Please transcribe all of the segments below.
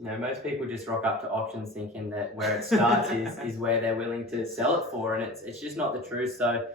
most people just rock up to auctions thinking that where it starts is where they're willing to sell it for, and it's just not the truth. So,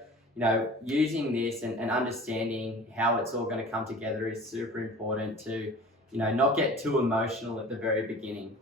using this and understanding how it's all going to come together is super important to, not get too emotional at the very beginning.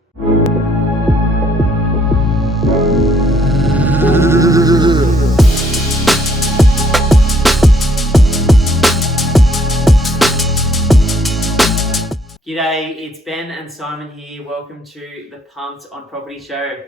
G'day, it's Ben and Simon here. Welcome to the Pumped on Property show.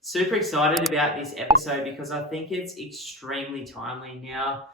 Super excited about this episode because I think it's extremely timely. Now,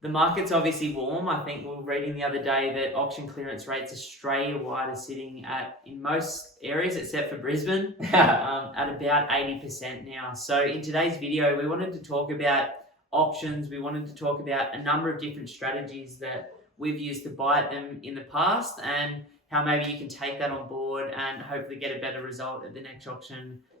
the market's obviously warm. I think we were reading the other day that auction clearance rates Australia-wide are sitting at, in most areas except for Brisbane, at about 80% now. So in today's video, we wanted to talk about auctions. We wanted to talk about a number of different strategies that we've used to buy at them in the past, and how maybe you can take that on board and hopefully get a better result at the next auction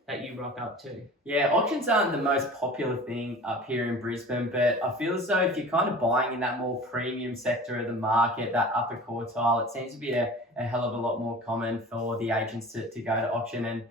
that you rock up to. Yeah, auctions aren't the most popular thing up here in Brisbane, but I feel as though if you're kind of buying in that more premium sector of the market, that upper quartile, it seems to be a hell of a lot more common for the agents to go to auction. And,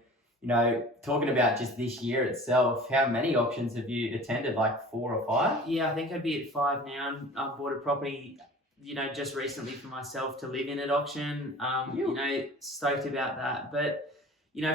talking about just this year itself, how many auctions have you attended? Like 4 or 5? Yeah, I think I'd be at 5 now. I bought a property just recently for myself to live in at auction. Stoked about that. But,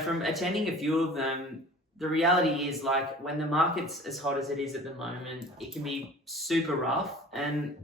from attending a few of them, the reality is, like, when the market's as hot as it is at the moment, it can be super rough. And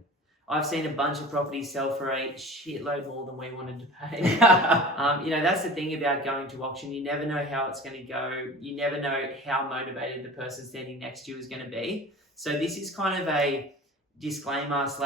I've seen a bunch of properties sell for a shitload more than we wanted to pay. That's the thing about going to auction. You never know how it's going to go. You never know how motivated the person standing next to you is going to be. So this is kind of a disclaimer /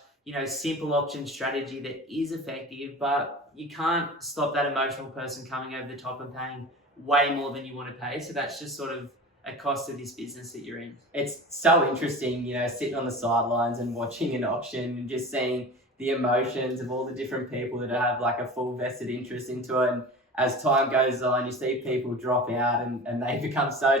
simple auction strategy that is effective, but you can't stop that emotional person coming over the top and paying way more than you want to pay. So that's just sort of a cost of this business that you're in. It's so interesting, sitting on the sidelines and watching an auction and just seeing the emotions of all the different people that have like a full vested interest into it. And as time goes on, you see people drop out and they become so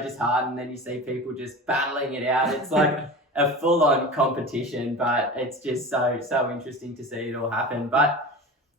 disheartened, and then you see people just battling it out. It's like a full-on competition, but it's just so interesting to see it all happen. But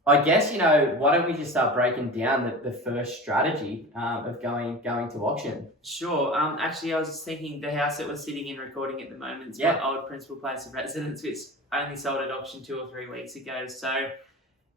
I guess, why don't we just start breaking down the first strategy of going to auction? Sure. Actually, I was just thinking the house that we're sitting in recording at the moment is my old principal place of residence, which only sold at auction 2 or 3 weeks ago. So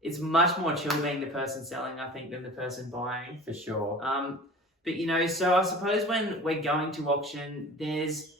it's much more chill being the person selling, I think, than the person buying. For sure. But, so I suppose when we're going to auction, there's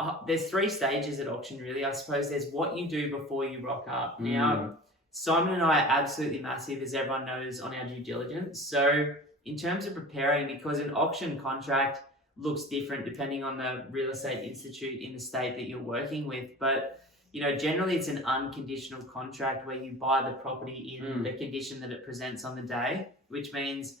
3 stages at auction, really. I suppose there's what you do before you rock up. Now, Simon and I are absolutely massive, as everyone knows, on our due diligence. So in terms of preparing, because an auction contract looks different depending on the real estate institute in the state that you're working with. But, generally it's an unconditional contract where you buy the property in the condition that it presents on the day, which means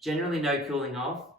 generally no cooling off,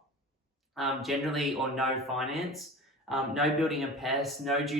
generally or no finance. No building a pest, no no due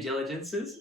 diligences.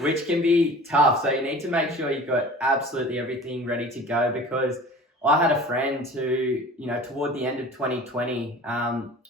Which can be tough. So you need to make sure you've got absolutely everything ready to go, because I had a friend who, toward the end of 2020,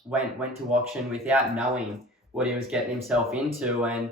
went to auction without knowing what he was getting himself into. And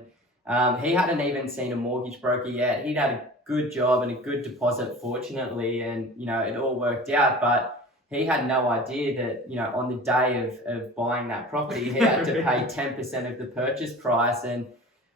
he hadn't even seen a mortgage broker yet. He'd had a good job and a good deposit, fortunately, and it all worked out. But he had no idea that on the day of buying that property, he had to pay 10% of the purchase price, and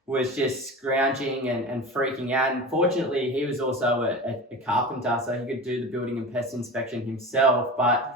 was just scrounging and freaking out. And fortunately, he was also a carpenter, so he could do the building and pest inspection himself. But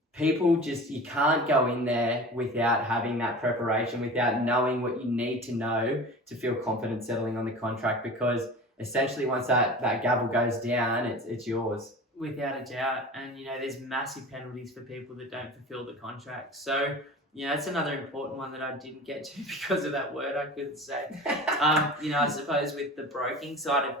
people you can't go in there without having that preparation, without knowing what you need to know to feel confident settling on the contract, because essentially once that gavel goes down, it's yours. Without a doubt. And, there's massive penalties for people that don't fulfill the contract. So, that's another important one that I didn't get to because of that word I couldn't say. I suppose with the broking side of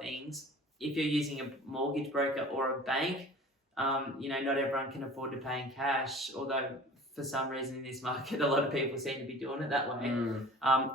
things, if you're using a mortgage broker or a bank, not everyone can afford to pay in cash, although for some reason in this market, a lot of people seem to be doing it that way.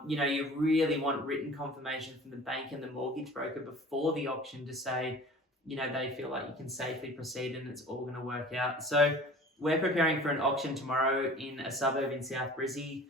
You really want written confirmation from the bank and the mortgage broker before the auction to say, they feel like you can safely proceed and it's all going to work out. So we're preparing for an auction tomorrow in a suburb in South Brizzy.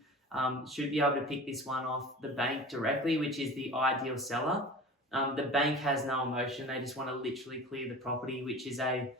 should be able to pick this one off the bank directly, which is the ideal seller. The bank has no emotion. They just want to literally clear the property, which is a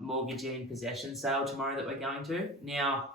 mortgagee in possession sale tomorrow that we're going to. Now,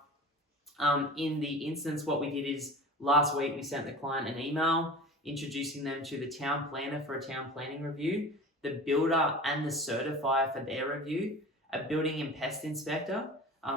in the instance, what we did is last week we sent the client an email introducing them to the town planner for a town planning review, the builder and the certifier for their review, a building and pest inspector,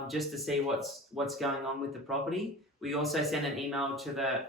just to see what's going on with the property. We also sent an email to the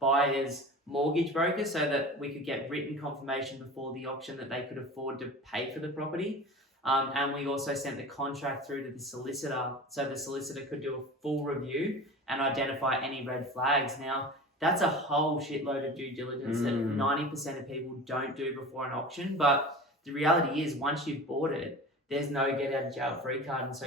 buyer's mortgage broker so that we could get written confirmation before the auction that they could afford to pay for the property. And we also sent the contract through to the solicitor so the solicitor could do a full review and identify any red flags. Now, that's a whole shitload of due diligence that 90% of people don't do before an auction. But the reality is, once you've bought it, there's no get out of jail free card. And so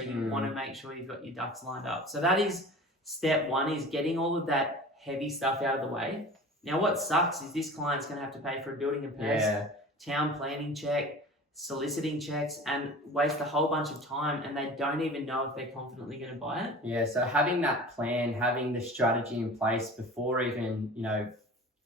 you want to make sure you've got your ducks lined up. So that is step one, is getting all of that heavy stuff out of the way. Now, what sucks is this client's going to have to pay for a building and pest, town planning check, soliciting checks, and waste a whole bunch of time, and they don't even know if they're confidently going to buy it. Yeah, so having that plan, having the strategy in place before even,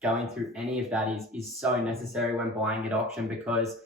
going through any of that is so necessary when buying at auction, because,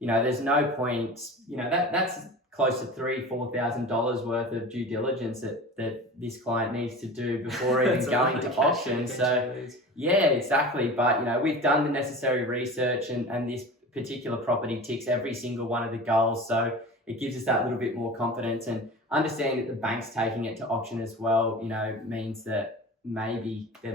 there's no point, that's close to $3,000-$4,000 worth of due diligence that this client needs to do before even going to auction. So yeah, exactly. But, we've done the necessary research, and this particular property ticks every single one of the goals, so it gives us that little bit more confidence. And understanding that the bank's taking it to auction as well, means that maybe there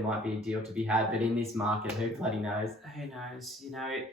might be a deal to be had, but in this market, who bloody knows? Who knows,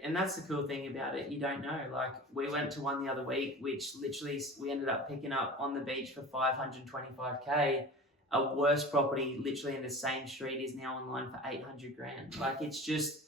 and that's the cool thing about it. You don't know. Like, we went to one the other week, which literally we ended up picking up on the beach for $525K. A worse property literally in the same street is now online for $800,000. Like, it's just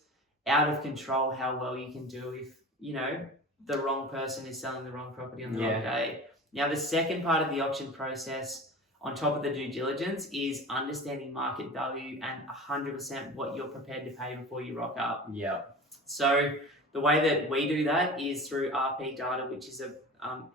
out of control how well you can do if, the wrong person is selling the wrong property on the wrong day. Now, the second part of the auction process, on top of the due diligence, is understanding market value and 100% what you're prepared to pay before you rock up. Yeah. So the way that we do that is through RP Data, which is a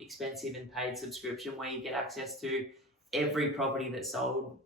expensive and paid subscription where you get access to every property that's sold,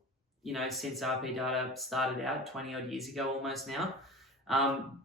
since RP Data started out 20 odd years ago almost now.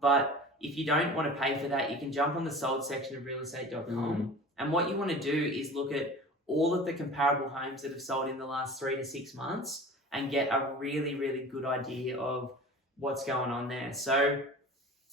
But if you don't want to pay for that, you can jump on the sold section of realestate.com. And what you want to do is look at all of the comparable homes that have sold in the last 3 to 6 months and get a really, really good idea of what's going on there. So,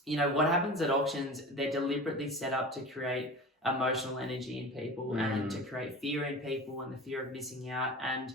what happens at auctions, they're deliberately set up to create emotional energy in people and to create fear in people and the fear of missing out. And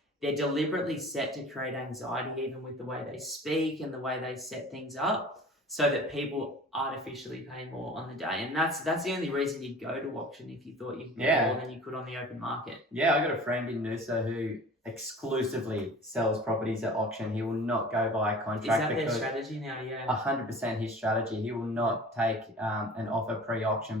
they're deliberately set to create anxiety, even with the way they speak and the way they set things up, so that people artificially pay more on the day. And that's the only reason you'd go to auction, if you thought you could get more than you could on the open market. Yeah, I got a friend in Noosa who exclusively sells properties at auction. He will not go by a contract. Is that their strategy now? Yeah. 100% his strategy. He will not take an offer pre-auction,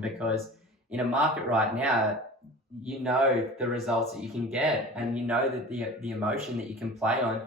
because in a market right now, the results that you can get, and that the emotion that you can play on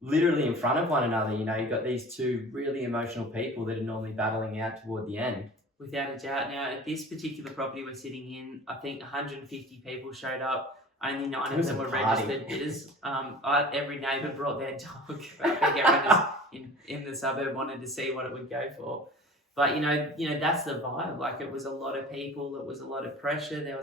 literally in front of one another. You've got these two really emotional people that are normally battling out toward the end. Without a doubt. Now, at this particular property we're sitting in, I think 150 people showed up. Only 9 of them were registered bidders. Every neighbour brought their dog. I think everyone in the suburb wanted to see what it would go for. But, that's the vibe. Like, it was a lot of people. It was a lot of pressure. There were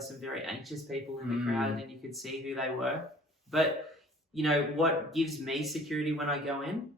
some very anxious people in the crowd, and you could see who they were. But what gives me security when I go in,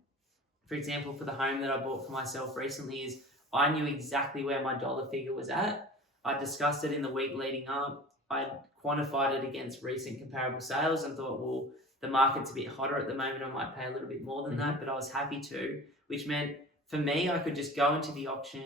for example, for the home that I bought for myself recently, is I knew exactly where my dollar figure was at. I discussed it in the week leading up. I quantified it against recent comparable sales and thought, well, the market's a bit hotter at the moment. I might pay a little bit more than that, but I was happy to, which meant for me, I could just go into the auction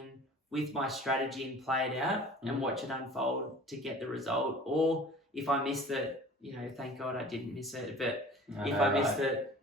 with my strategy and play it out and watch it unfold to get the result. Or if I missed it, thank God I didn't miss it. But if I missed it,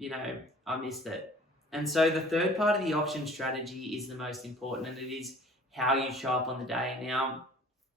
I missed it. And so the third part of the auction strategy is the most important, and it is how you show up on the day. Now,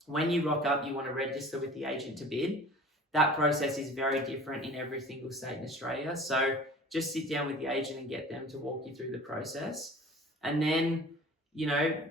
when you rock up, you want to register with the agent to bid. That process is very different in every single state in Australia. So just sit down with the agent and get them to walk you through the process. And then,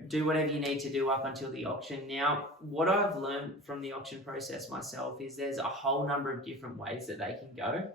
do whatever you need to do up until the auction. Now, what I've learned from the auction process myself is there's a whole number of different ways that they can go.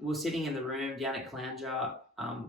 We're sitting in the room down at Clown Jar.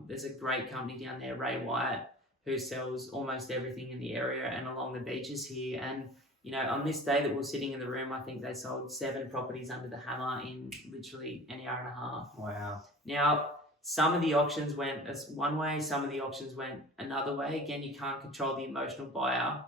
there's a great company down there, Ray Wyatt, who sells almost everything in the area and along the beaches here. And, you know, on this day that we're sitting in the room, I think they sold 7 properties under the hammer in literally an hour and a half. Wow. Now, some of the auctions went one way, some of the auctions went another way. Again, you can't control the emotional buyer.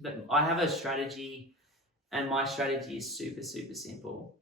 But I have a strategy, and my strategy is super, super simple.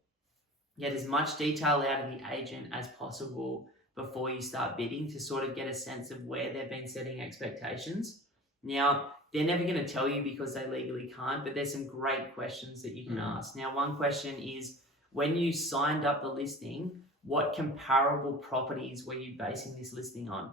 Get as much detail out of the agent as possible before you start bidding to sort of get a sense of where they've been setting expectations. Now, they're never going to tell you because they legally can't, but there's some great questions that you can ask. Now, one question is, when you signed up the listing, what comparable properties were you basing this listing on?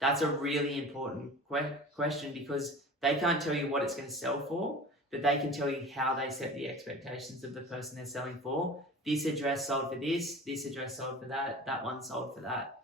That's a really important question, because they can't tell you what it's going to sell for, but they can tell you how they set the expectations of the person they're selling for. This address sold for this address sold for that one sold for that.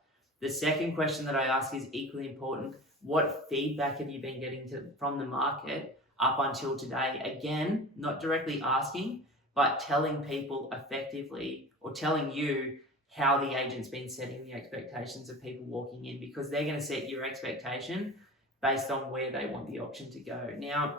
The second question that I ask is equally important. What feedback have you been getting from the market up until today? Again, not directly asking, but telling people effectively, or telling you how the agent's been setting the expectations of people walking in, because they're going to set your expectation based on where they want the auction to go. Now,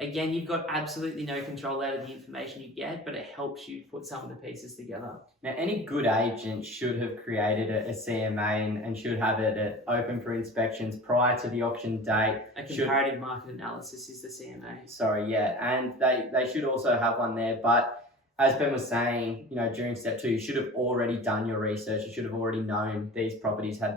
again, you've got absolutely no control out of the information you get, but it helps you put some of the pieces together. Now, any good agent should have created a CMA and should have it open for inspections prior to the auction date. A comparative market analysis is the CMA. Sorry, yeah. And they should also have one there. But as Ben was saying, you know, during step 2, you should have already done your research. You should have already known these properties had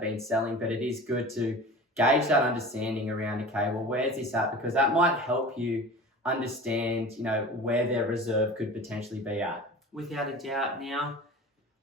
been selling, but it is good to gauge that understanding around, okay, well, where's this at? Because that might help you understand, you know, where their reserve could potentially be at. Without a doubt. Now,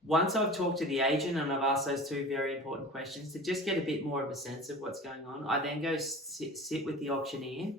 once I've talked to the agent and I've asked those 2 very important questions to just get a bit more of a sense of what's going on, I then go sit with the auctioneer,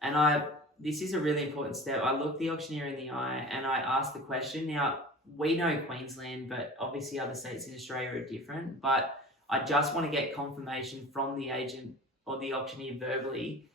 and this is a really important step. I look the auctioneer in the eye and I ask the question. Now, we know Queensland, but obviously other states in Australia are different, but I just want to get confirmation from the agent or the auctioneer verbally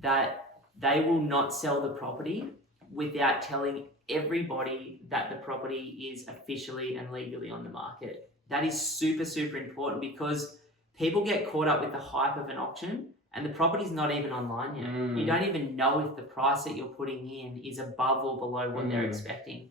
that they will not sell the property without telling everybody that the property is officially and legally on the market. That is super, super important, because people get caught up with the hype of an auction and the property's not even online yet. You don't even know if the price that you're putting in is above or below what they're expecting.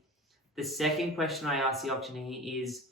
The second question I ask the auctioneer is,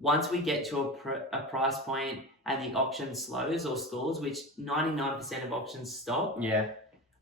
once we get to a price point and the auction slows or stalls, which 99% of auctions stop,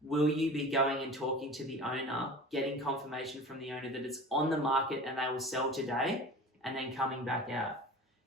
will you be going and talking to the owner, getting confirmation from the owner that it's on the market and they will sell today, and then coming back out?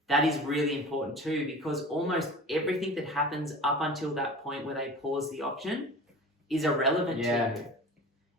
That is really important too, because almost everything that happens up until that point where they pause the auction is irrelevant to you.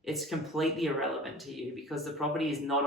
It's completely irrelevant to you, because the property is not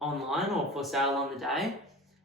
online or for sale on the day,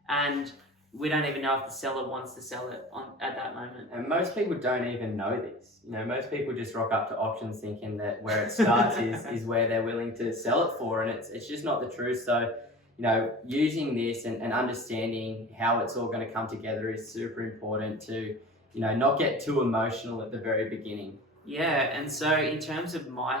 and we don't even know if the seller wants to sell it at that moment. And most people don't even know this. You know, most people just rock up to auctions thinking that where it starts is where they're willing to sell it for, and it's just not the truth. So, you know, using this and understanding how it's all going to come together is super important to, you know, not get too emotional at the very beginning. Yeah, and so in terms of my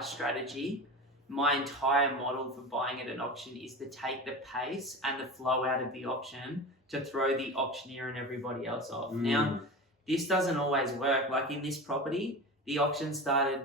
strategy, my entire model for buying at an auction is to take the pace and the flow out of the auction to throw the auctioneer and everybody else off. Now, this doesn't always work. Like in this property, the auction started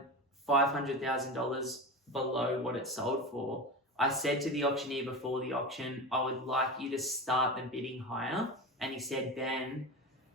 $500,000 below what it sold for. I said to the auctioneer before the auction, I would like you to start the bidding higher. And he said, Ben,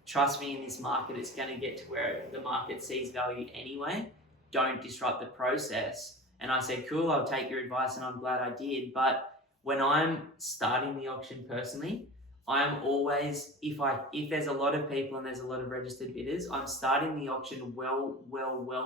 trust me, in this market, it's going to get to where the market sees value anyway. Don't disrupt the process. And I said, cool, I'll take your advice, and I'm glad I did. But when I'm starting the auction personally, I'm always, if there's a lot of people and there's a lot of registered bidders, I'm starting the auction well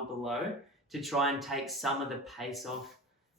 below to try and take some of the pace off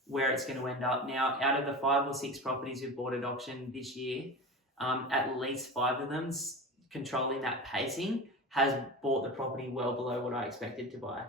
where it's going to end up. Now, out of the 5 or 6 properties we've bought at auction this year, at least 5 of them controlling that pacing has bought the property well below what I expected to buy.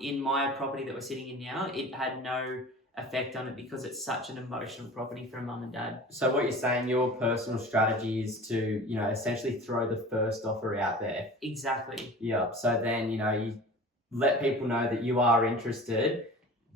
In my property that we're sitting in now, it had no effect on it because it's such an emotional property for a mum and dad. So what you're saying, your personal strategy is to, you know, essentially throw the first offer out there. Exactly. Yeah. So then, you know, you let people know that you are interested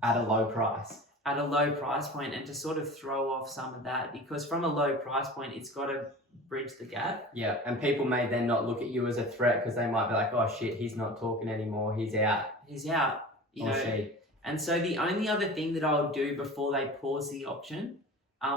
at a low price. at a low price point and to sort of throw off some of that, because from a low price point, it's got to bridge the gap. Yeah, and people may then not look at you as a threat because they might be like, oh shit, he's not talking anymore, he's out. He's out, you know. She. And so the only other thing that I'll do before they pause the auction,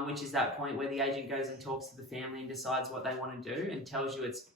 which is that point where the agent goes and talks to the family and decides what they want to do and tells you it's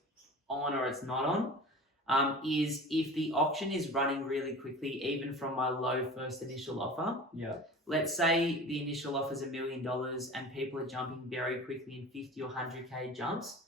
on or it's not on, is if the auction is running really quickly, even from my low first initial offer. Yeah. Let's say the initial offer is $1 million and people are jumping very quickly in 50 or 100K jumps.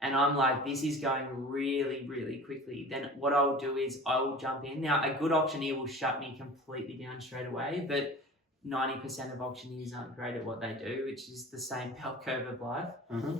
And I'm like, this is going really, really quickly. Then what I'll do is I will jump in. Now, a good auctioneer will shut me completely down straight away, but 90% of auctioneers aren't great at what they do, which is the same bell curve of life. Mm-hmm.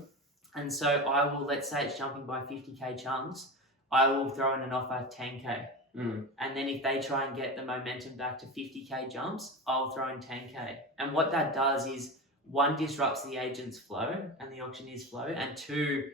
And so I will, let's say it's jumping by 50K chunks, I will throw in an offer 10K. Mm. And then if they try and get the momentum back to 50K jumps, I'll throw in 10K. And what that does is, one, disrupts the agent's flow and the auctioneer's flow, and two,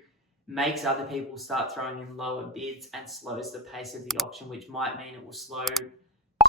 makes other people start throwing in lower bids and slows the pace of the auction, which might mean it will slow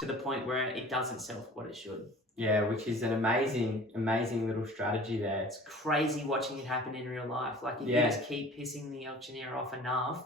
to the point where it doesn't sell for what it should. Yeah, which is an amazing little strategy there. It's crazy watching it happen in real life. Like if you just keep pissing the auctioneer off enough,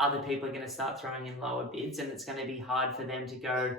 other people are going to start throwing in lower bids, and it's going to be hard for them to go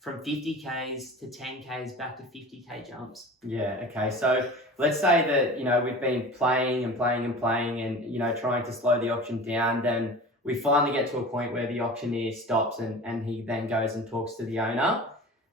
from 50Ks to 10Ks back to 50K jumps. Yeah, okay. So let's say that, you know, we've been playing and you know, trying to slow the auction down. Then we finally get to a point where the auctioneer stops and he then goes and talks to the owner.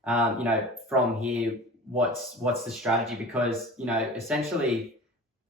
You know, from here, what's the strategy? Because, you know, essentially,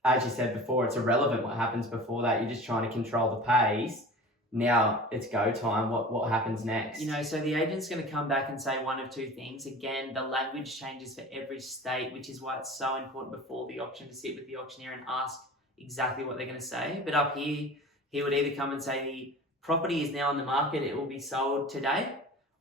as you said before, it's irrelevant what happens before that. You're just trying to control the pace. Now it's go time. What happens next? You know, so the agent's going to come back and say one of two things. Again, the language changes for every state, which is why it's so important before the auction to sit with the auctioneer and ask exactly what they're going to say. But up here, he would either come and say the property is now on the market, it will be sold today,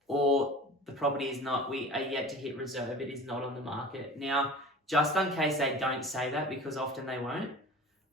or the property is not, we are yet to hit reserve, it is not on the market. Now, just in case they don't say that, because often they won't,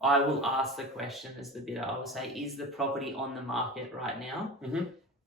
I will ask the question as the bidder. I will say, is the property on the market right now? Mm-hmm.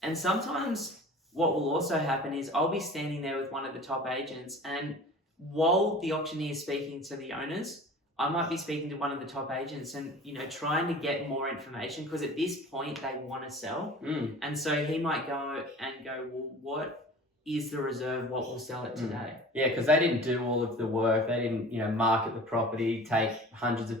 And sometimes what will also happen is I'll be standing there with one of the top agents, and while the auctioneer is speaking to the owners, I might be speaking to one of the top agents and, you know, trying to get more information, because at this point they want to sell. And so he might go, well, what is the reserve, what will sell it today? Yeah, because they didn't do all of the work. They didn't, you know, market the property, take hundreds of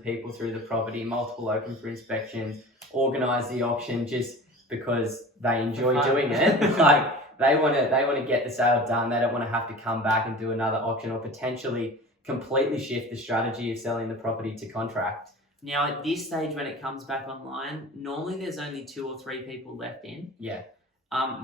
people through the property, multiple open for inspections, organise the auction just because they enjoy doing it. Like they want to get the sale done. They don't want to have to come back and do another auction or potentially completely shift the strategy of selling the property to contract. Now at this stage, when it comes back online, normally there's only 2 or 3 people left in. Yeah.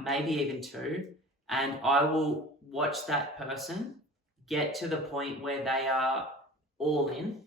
Maybe even 2. And I will watch that person get to the point where they are all in,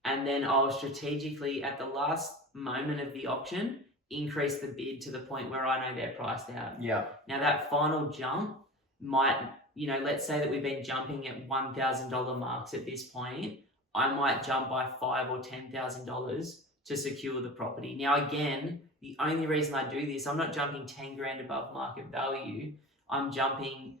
and then I'll strategically, at the last moment of the auction, increase the bid to the point where I know they're priced out. Yeah. Now that final jump might, you know, let's say that we've been jumping at $1,000 marks at this point, I might jump by $5,000 or $10,000 to secure the property. Now again, the only reason I do this, I'm not jumping 10 grand above market value. I'm jumping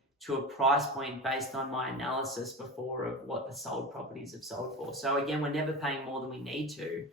to a price point based on my analysis before of what the sold properties have sold for. So again, we're never paying more than we need to,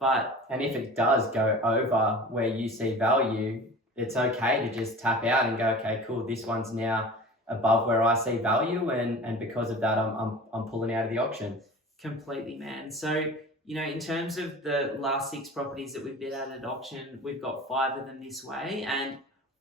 but... And if it does go over where you see value, it's okay to just tap out and go, okay, cool, this one's now above where I see value, and because of that, I'm pulling out of the auction. Completely, man. So, you know, in terms of the last 6 properties that we've bid at auction, we've got 5 of them this way, and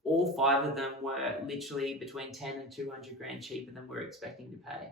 all 5 of them were literally between 10 and 200 grand cheaper than we're expecting to pay.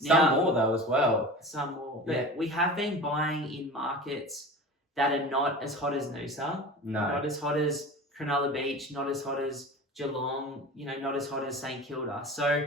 Some more though as well. Some more. But we have been buying in markets that are not as hot as Noosa. No. Not as hot as Cronulla Beach, not as hot as Geelong, you know, not as hot as St Kilda. So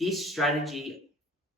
this strategy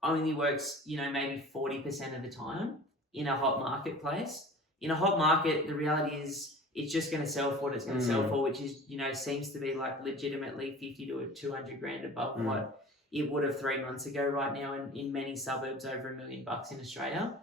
only works, you know, maybe 40% of the time in a hot marketplace. In a hot market, the reality is it's just going to sell for what it's going to sell for, which is, you know, seems to be like legitimately 50 to 200 grand above what it would have 3 months ago right now in many suburbs over $1 million in Australia.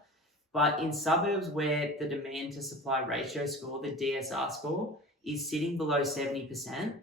But in suburbs where the demand to supply ratio score, the DSR score, is sitting below 70%,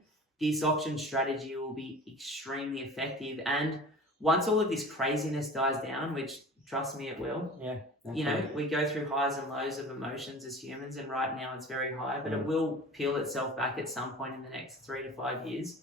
this auction strategy will be extremely effective. And once all of this craziness dies down, which trust me, it will. Yeah. You know, we go through highs and lows of emotions as humans, and right now it's very high, but it will peel itself back at some point in the next 3 to 5 years.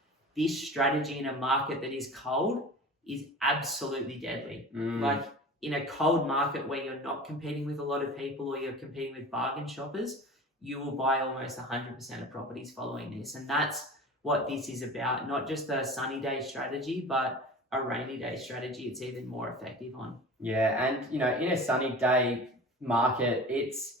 This strategy in a market that is cold is absolutely deadly. Like in a cold market where you're not competing with a lot of people or you're competing with bargain shoppers, you will buy almost 100% of properties following this. And that's what this is about. Not just a sunny day strategy, but a rainy day strategy it's even more effective on. Yeah, and you know, in a sunny day market, it's,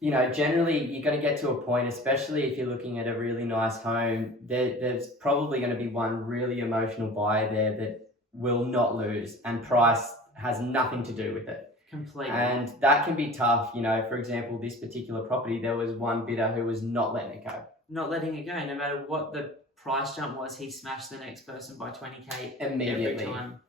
you know, generally you're going to get to a point, especially if you're looking at a really nice home, there's probably going to be one really emotional buyer there that will not lose, and price has nothing to do with it. Completely. And that can be tough. You know, for example, this particular property, there was one bidder who was not letting it go. Not letting it go. No matter what the price jump was, he smashed the next person by 20K immediately. every time.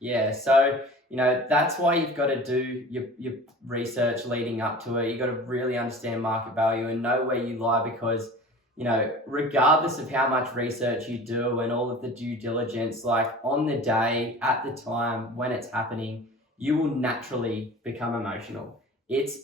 Yeah, so, you know, that's why you've got to do your research leading up to it. You've got to really understand market value and know where you lie, because, you know, regardless of how much research you do and all of the due diligence, like on the day, at the time, when it's happening, you will naturally become emotional. It's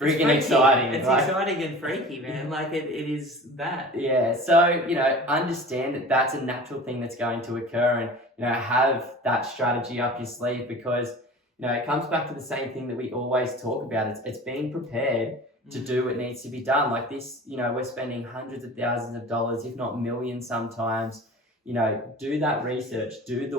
freaking exciting. It's exciting and freaky, man. Like it is that. Yeah. So, you know, understand that that's a natural thing that's going to occur, and, you know, have that strategy up your sleeve, because, you know, it comes back to the same thing that we always talk about. It's being prepared to do what needs to be done. Like this, you know, we're spending hundreds of thousands of dollars, if not millions sometimes. You know, do that research, do the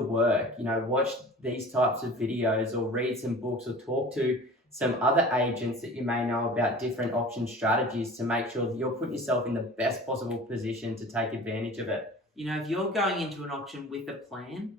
work, you know, watch these types of videos or read some books or talk to some other agents that you may know about different auction strategies to make sure that you're putting yourself in the best possible position to take advantage of it. You know, if you're going into an auction with a plan,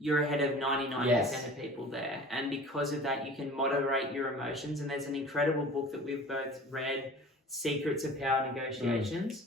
you're ahead of 99% of people there. And because of that, you can moderate your emotions. And there's an incredible book that we've both read, Secrets of Power Negotiations.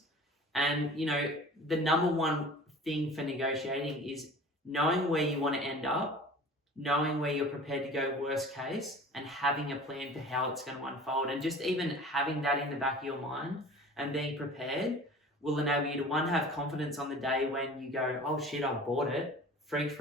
And, you know, the number one thing for negotiating is knowing where you want to end up, knowing where you're prepared to go worst case, and having a plan for how it's going to unfold. And just even having that in the back of your mind and being prepared will enable you to, one, have confidence on the day when you go, oh shit, I bought it, freak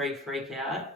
out.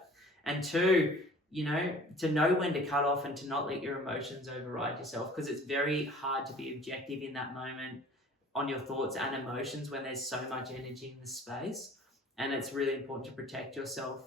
And two, you know, to know when to cut off and to not let your emotions override yourself, because it's very hard to be objective in that moment on your thoughts and emotions when there's so much energy in the space. And it's really important to protect yourself.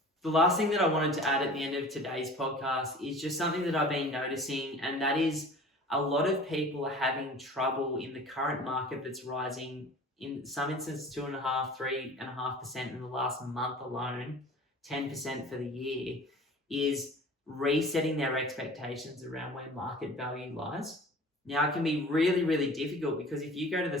The last thing that I wanted to add at the end of today's podcast is just something that I've been noticing, and that is a lot of people are having trouble in the current market that's rising, in some instances 2.5%, 3.5% in the last month alone, 10% for the year, is resetting their expectations around where market value lies. Now, it can be really, really difficult, because if you go to the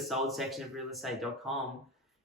sold section of realestate.com,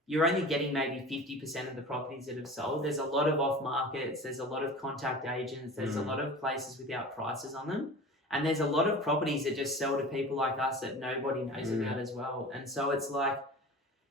you're only getting maybe 50% of the properties that have sold. There's a lot of off markets, there's a lot of contact agents, there's a lot of places without prices on them. And there's a lot of properties that just sell to people like us that nobody knows about as well. And so it's like,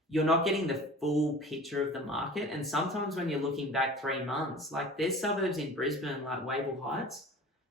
you're not getting the full picture of the market. And sometimes when you're looking back 3 months, like there's suburbs in Brisbane, like Wavell Heights,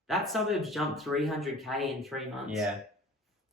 that suburb's jumped 300K in 3 months. Yeah.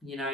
You know,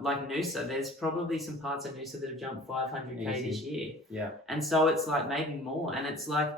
like Noosa, there's probably some parts of Noosa that have jumped 500K this year. Yeah. And so it's like maybe more. And it's like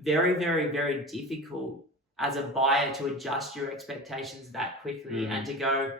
very, very, very difficult as a buyer to adjust your expectations that quickly and to go,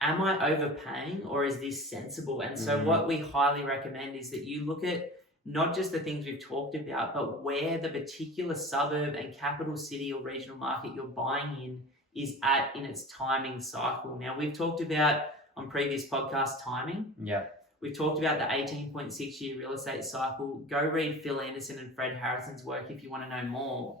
am I overpaying or is this sensible? And so what we highly recommend is that you look at not just the things we've talked about, but where the particular suburb and capital city or regional market you're buying in is at in its timing cycle. Now, we've talked about on previous podcasts timing. Yeah. We've talked about the 18.6 year real estate cycle. Go read Phil Anderson and Fred Harrison's work if you want to know more.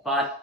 But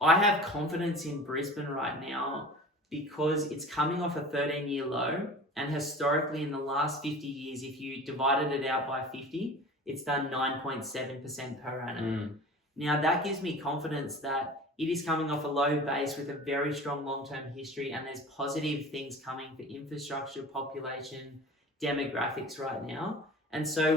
I have confidence in Brisbane right now because it's coming off a 13-year low, and historically in the last 50 years, if you divided it out by 50, it's done 9.7% per annum. Now, that gives me confidence that it is coming off a low base with a very strong long-term history, and there's positive things coming for infrastructure, population, demographics right now. And so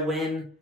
when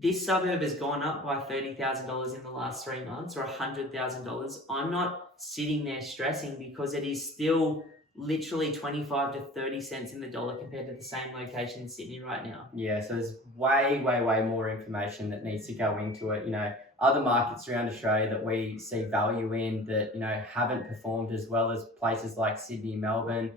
this suburb has gone up by $30,000 in the last 3 months or $100,000, I'm not sitting there stressing, because it is still literally 25 to 30 cents in the dollar compared to the same location in Sydney right now. Yeah, so there's way more information that needs to go into it. Other markets around Australia that we see value in that, haven't performed as well as places like Sydney, Melbourne,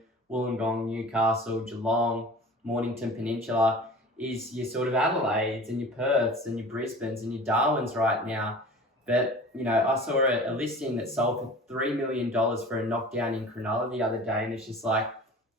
Wollongong, Newcastle, Geelong, Mornington Peninsula, is your sort of Adelaides and your Perths and your Brisbanes and your Darwins right now. But, I saw a listing that sold for $3 million for a knockdown in Cronulla the other day, and it's just like,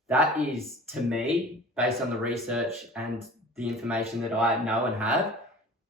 that is, to me, based on the research and the information that I know and have,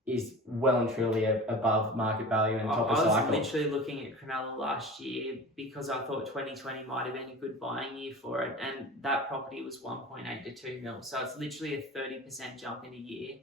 is well and truly above market value and top of cycle. I was literally looking at Cronulla last year because I thought 2020 might have been a good buying year for it, and that property was 1.8 to 2 mil. So it's literally a 30% jump in a year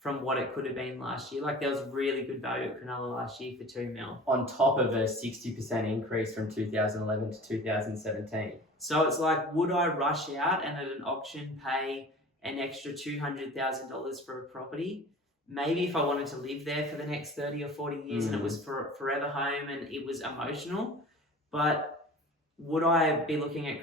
from what it could have been last year. Like, there was really good value at Cronulla last year for 2 mil. On top of a 60% increase from 2011 to 2017. So it's like, would I rush out and at an auction pay an extra $200,000 for a property? Maybe if I wanted to live there for the next 30 or 40 years and it was for forever home and it was emotional. But would I be looking at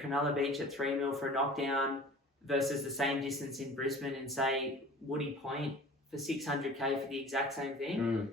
Cronulla Beach at 3 mil for a knockdown versus the same distance in Brisbane and say Woody Point for $600K for the exact same thing?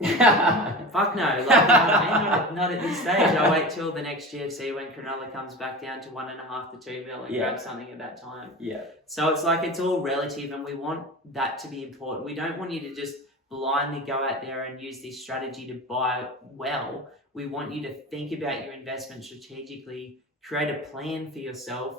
Fuck no. Not at this stage. I'll wait till the next GFC when Cronulla comes back down to 1.5 to 2 mil and grab something at that time. Yeah. So it's like, it's all relative, and we want that to be important. We don't want you to just blindly go out there and use this strategy to buy well. We want you to think about your investment strategically, create a plan for yourself,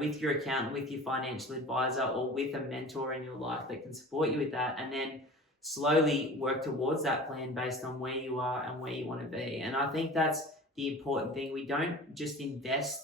with your accountant, with your financial advisor, or with a mentor in your life that can support you with that, and then slowly work towards that plan based on where you are and where you want to be. And I think that's the important thing. We don't just invest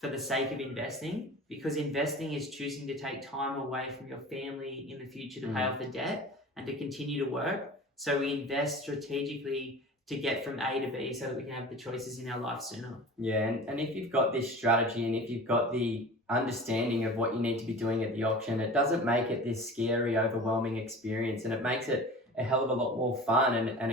for the sake of investing, because investing is choosing to take time away from your family in the future to pay off the debt and to continue to work. So we invest strategically to get from A to B so that we can have the choices in our life sooner. Yeah, and if you've got this strategy and if you've got the understanding of what you need to be doing at the auction, it doesn't make it this scary, overwhelming experience, and it makes it a hell of a lot more fun and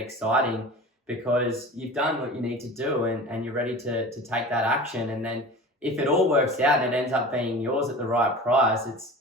exciting, because you've done what you need to do and you're ready to take that action. And then if it all works out and it ends up being yours at the right price, it's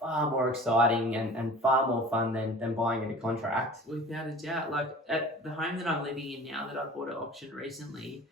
far more exciting and far more fun than buying in a contract. Without a doubt. Like, at the home that I'm living in now that I bought at auction recently,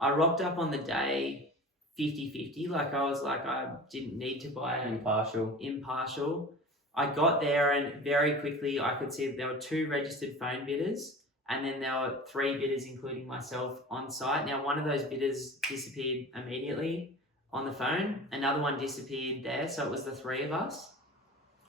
I rocked up on the day 50-50. Like, I was like, I didn't need to buy it. Impartial. I got there and very quickly I could see that there were 2 registered phone bidders, and then there were 3 bidders, including myself, on site. Now, one of those bidders disappeared immediately on the phone. Another one disappeared there. So it was the 3 of us.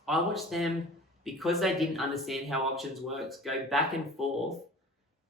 I watched them, because they didn't understand how auctions works, go back and forth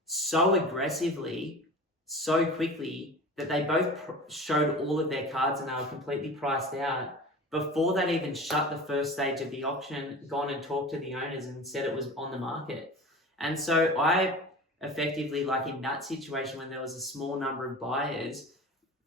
so aggressively, so quickly, that they both showed all of their cards and they were completely priced out before they'd even shut the first stage of the auction, gone and talked to the owners and said it was on the market. And so I effectively, like in that situation when there was a small number of buyers,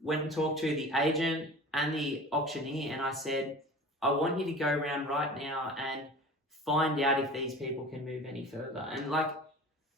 went and talked to the agent and the auctioneer, and I said, I want you to go around right now and find out if these people can move any further. And like,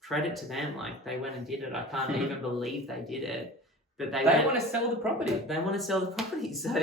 credit to them, like, they went and did it. I can't even believe they did it. But they want to sell the property. They want to sell the property. So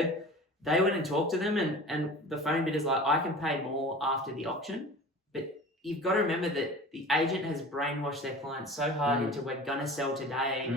they went and talked to them, and the phone bidder's like, I can pay more after the auction. But you've got to remember that the agent has brainwashed their clients so hard into, we're going to sell today,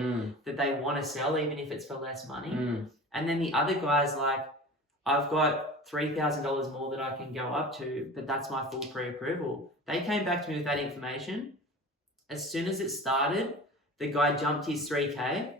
that they want to sell even if it's for less money. And then the other guy's like, I've got $3,000 more that I can go up to, but that's my full pre-approval. They came back to me with that information. As soon as it started, the guy jumped his 3K.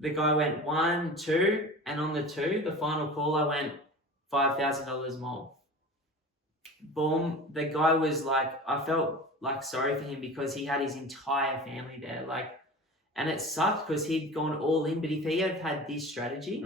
The guy went 1, 2, and on the 2, the final call, I went $5,000 more. Boom. The guy was like, I felt like sorry for him because he had his entire family there. Like, and it sucked because he'd gone all in, but if he had had this strategy,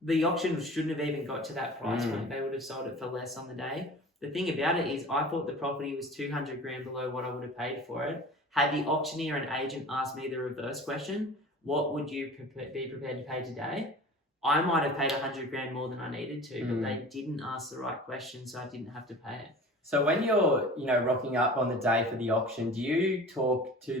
the auction shouldn't have even got to that price point. They would have sold it for less on the day. The thing about it is, I thought the property was 200 grand below what I would have paid for it. Had the auctioneer and agent asked me the reverse question, what would you be prepared to pay today? I might have paid 100 grand more than I needed to, but they didn't ask the right question, so I didn't have to pay it. So when you're, rocking up on the day for the auction, do you talk to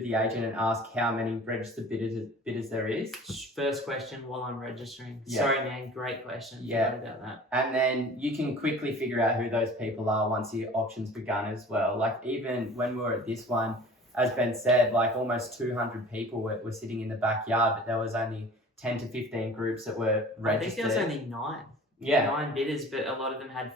the agent and ask how many registered bidders there is? First question while I'm registering. Yeah. Sorry, man. Great question. Yeah. Forgot about that. And then you can quickly figure out who those people are once the auction's begun as well. Like even when we were at this one, as Ben said, like almost 200 people were sitting in the backyard, but there was only 10 to 15 groups that were registered. I think there was only 9. Yeah. 9 bidders, but a lot of them had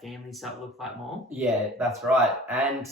families, so it looked like more. Yeah, that's right. And,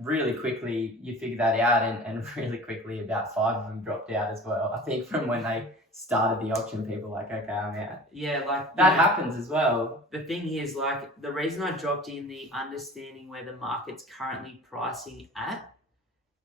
really quickly you figure that out, and really quickly about 5 of them dropped out as well. I think from when they started the auction, people were like, okay, I'm out. Yeah, like that happens as well. The thing is, like, the reason I dropped in the understanding where the market's currently pricing at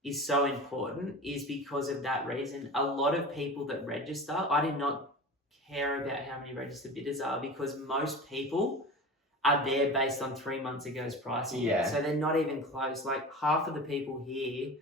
is so important is because of that reason. A lot of people that register, I did not care about how many registered bidders are because most people are there based on 3 months ago's pricing. Yeah. So they're not even close. Like half of the people here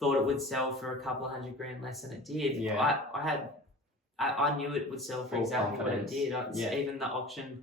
thought it would sell for a couple of $100,000 less than it did. Yeah. I knew it would sell for Full exactly confidence. what it did. Yeah. Even the auction,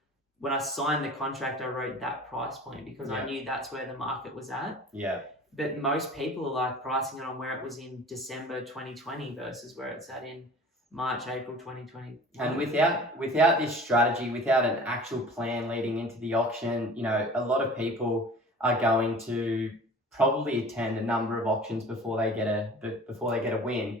when I signed the contract, I wrote that price point because I knew that's where the market was at. Yeah. But most people are like pricing it on where it was in December 2020 versus where it's at in March, April 2020. And without this strategy, without an actual plan leading into the auction, a lot of people are going to probably attend a number of auctions before they get a win.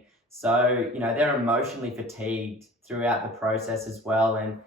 So, they're emotionally fatigued throughout the process as well. And,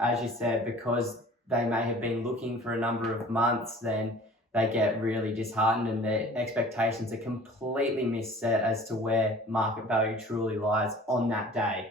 as you said, because they may have been looking for a number of months, then they get really disheartened and their expectations are completely misset as to where market value truly lies on that day.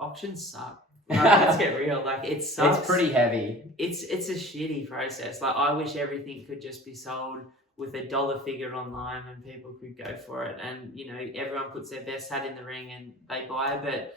Auctions suck. Let's get real. Like it sucks. It's pretty heavy. It's a shitty process. Like I wish everything could just be sold with a dollar figure online and people could go for it. And, everyone puts their best hat in the ring and they buy. But,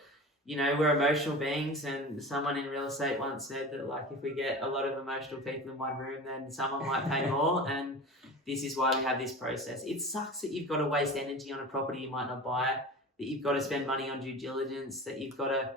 we're emotional beings, and someone in real estate once said that, like, if we get a lot of emotional people in one room, then someone might pay more. And this is why we have this process. It sucks that you've got to waste energy on a property you might not buy, that you've got to spend money on due diligence, that you've got to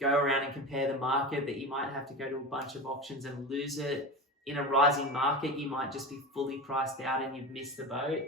go around and compare the market, that you might have to go to a bunch of auctions and lose it. In a rising market, you might just be fully priced out and you've missed the boat,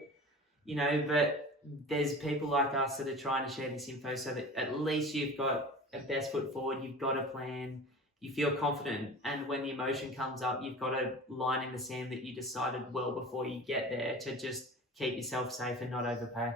but there's people like us that are trying to share this info so that at least you've got a best foot forward, you've got a plan, you feel confident, and when the emotion comes up, you've got a line in the sand that you decided well before you get there to just keep yourself safe and not overpay.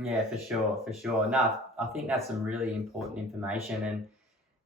Yeah, for sure. No, I think that's some really important information, and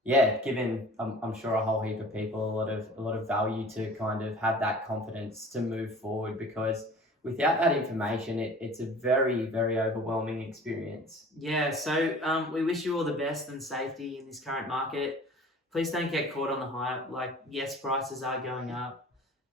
yeah, given I'm sure a whole heap of people a lot of value to kind of have that confidence to move forward, because without that information, it's a very, very overwhelming experience. Yeah, so we wish you all the best and safety in this current market. Please don't get caught on the hype. Like, yes, prices are going up.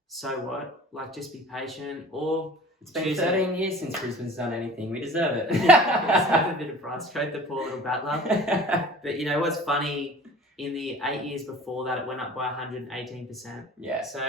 So what? Like, just be patient. Or it's been 13 years since Brisbane's done anything. We deserve it. Let's have a bit of pride. Stroke the poor little battler. But what's funny? In the 8 years before that, it went up by 118%. Yeah. So,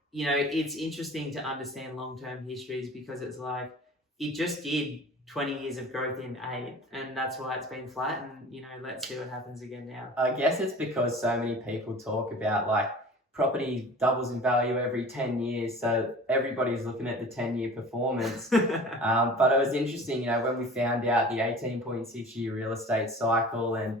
it's interesting to understand long-term histories because it's like, it just did 20 years of growth in 8, and that's why it's been flat. And, let's see what happens again now. I guess it's because so many people talk about like property doubles in value every 10 years. So everybody's looking at the 10-year performance. But it was interesting, when we found out the 18.6 year real estate cycle, and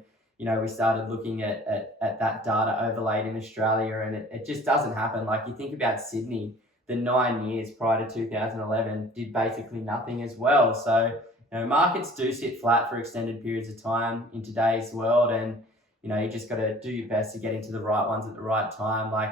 we started looking at that data overlaid in Australia, and it just doesn't happen. Like, you think about Sydney, the 9 years prior to 2011 did basically nothing as well. So, markets do sit flat for extended periods of time in today's world, and, you just got to do your best to get into the right ones at the right time. Like,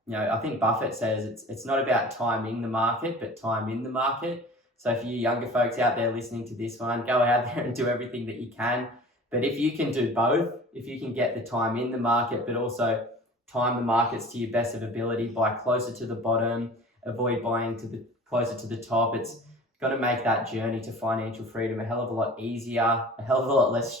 I think Buffett says it's not about timing the market, but time in the market. So for you younger folks out there listening to this one, go out there and do everything that you can. But if you can do both, if you can get the time in the market, but also time the markets to your best of ability, buy closer to the bottom, avoid buying closer to the top, it's going to make that journey to financial freedom a hell of a lot easier, a hell of a lot less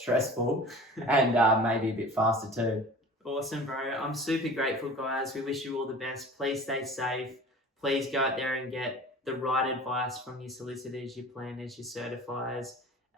stressful, and maybe a bit faster too. Awesome, bro. I'm super grateful, guys. We wish you all the best. Please stay safe. Please go out there and get the right advice from your solicitors, your planners, your certifiers,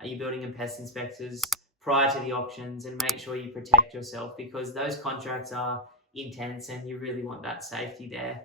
your building and pest inspectors prior to the auctions, and make sure you protect yourself because those contracts are intense and you really want that safety there.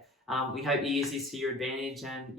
We hope you use this to your advantage, and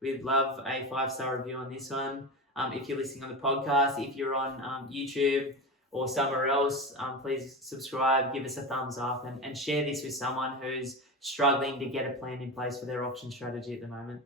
we'd love a 5-star review on this one. If you're listening on the podcast, if you're on YouTube or somewhere else, please subscribe, give us a thumbs up, and share this with someone who's struggling to get a plan in place for their auction strategy at the moment.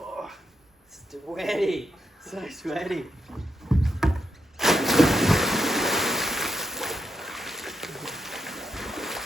Oh, sweaty, so sweaty.